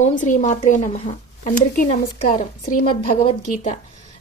ఓం శ్రీమాత్రే నమః. అందరికీ నమస్కారం. శ్రీమద్ భగవద్గీత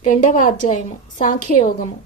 2వ అధ్యాయము సాంఖ్యయోగము.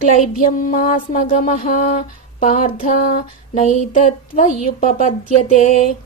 క్లైభ్యం మాస్మగమః పార్థ నైతత్వయుపపద్యతే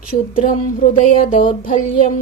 క్షుద్రం హృదయ దౌర్బల్యం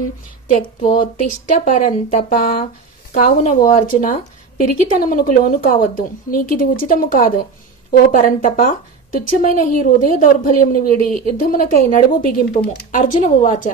త్యక్తోత్తిష్ట పరంతప. కావున ఓ అర్జున, పిరికితనమునకు లోను కావద్దు, నీకిది ఉచితము కాదు. ఓ పరంతప, తుచ్చమైన ఈ హృదయ దౌర్బల్యమును వీడి యుద్ధమునకై నడుము బిగింపుము. అర్జున ఉవాచ,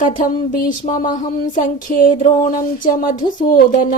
కథం భీష్మమహం సంఖ్యే ద్రోణం చ మధుసూదన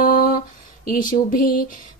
ఈశుభి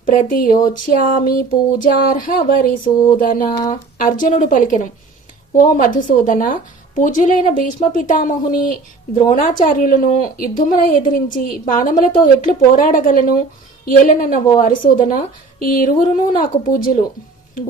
ప్రతియోచ్యామి పూజార్హ వరిసూదన. అర్జునుడు పలికెను, ఓ మధుసూదన, పూజ్యులైన భీష్మ పితామహుని ద్రోణాచార్యులను యుద్ధమున ఎదిరించి బాణములతో ఎట్లు పోరాడగలను? ఏలనన్న ఓ హరిసూదన, ఈ ఇరువురును నాకు పూజ్యులు.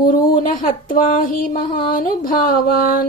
గురూన హత్వా హి మహానుభావాన్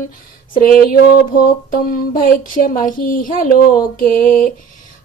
శ్రేయో భోక్తుం భైక్ష్యమహీహ లోకే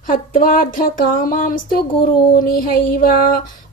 హత్వార్థ కామాంస్తు గురూనిహైవ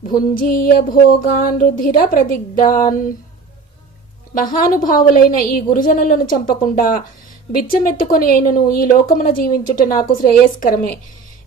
భుంజీయ భోగాన్ రుధిర ప్రదిగ్ధాన్. మహానుభావులైన ఈ గురుజనులను చంపకుండా బిచ్చమెత్తుకొని అయినను ఈ లోకమున జీవించుట నాకు శ్రేయస్కరమే.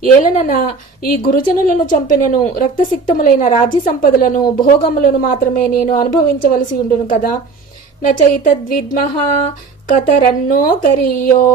ఏలనన ఈ గురుజనులను చంపినను రక్తసిక్తములైన రాజ్య సంపదలను భోగములను మాత్రమే నేను అనుభవించవలసి ఉండును కదా. నచైతద్విద్మః కతరన్నో కరీయో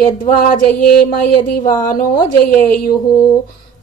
యద్వా జయేమ యది వానో జయేయుః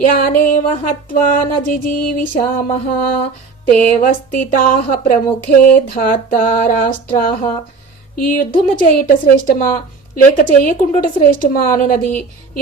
యానేవ హత్వా న జిజీవిషామః తేవస్థితాః ప్రముఖే ధాతా రాష్ట్రాః. ఈ యుద్ధము చేయుట శ్రేష్టమా లేక చేయకుండుట శ్రేష్టమా అనునది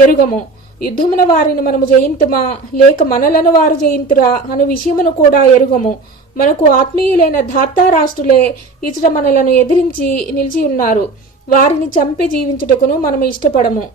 ఎరుగము. యుద్ధమున వారిని మనము జయింతుమా లేక మనలను వారు జయింతురా అను విషయమును కూడా ఎరుగము. మనకు ఆత్మీయులైన ధార్తారాష్ట్రులే ఇచట మనలను ఎదిరించి నిలిచి ఉన్నారు. వారిని చంపి జీవించుటకును మనము ఇష్టపడము.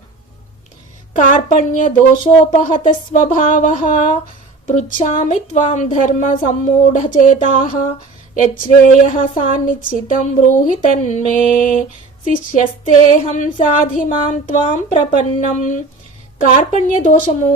కార్పణ్య దోషోపహత స్వభావః పృచ్ఛామి త్వాం ధర్మ సమ్మూఢచేతాః యచ్ఛ్రేయః సాన్నిశ్చితం బ్రూహి తన్మే శిష్యస్తేహం సాధిమాం త్వాం ప్రపన్నం. కార్పణ్య దోషము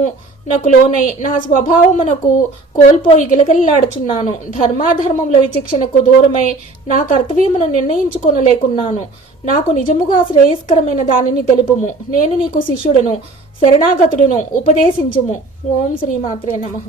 నాకు లోనై నా స్వభావమునకు కోల్పోయి గిలగిల్లాడుచున్నాను. ధర్మాధర్మముల విచక్షణకు దూరమై నా కర్తవ్యమును నిర్ణయించుకొనలేకున్నాను. నాకు నిజముగా శ్రేయస్కరమైన దానిని తెలుపుము. నేను నీకు శిష్యుడును, శరణాగతుడును, ఉపదేశించుము. ఓం శ్రీమాత్రే నమః.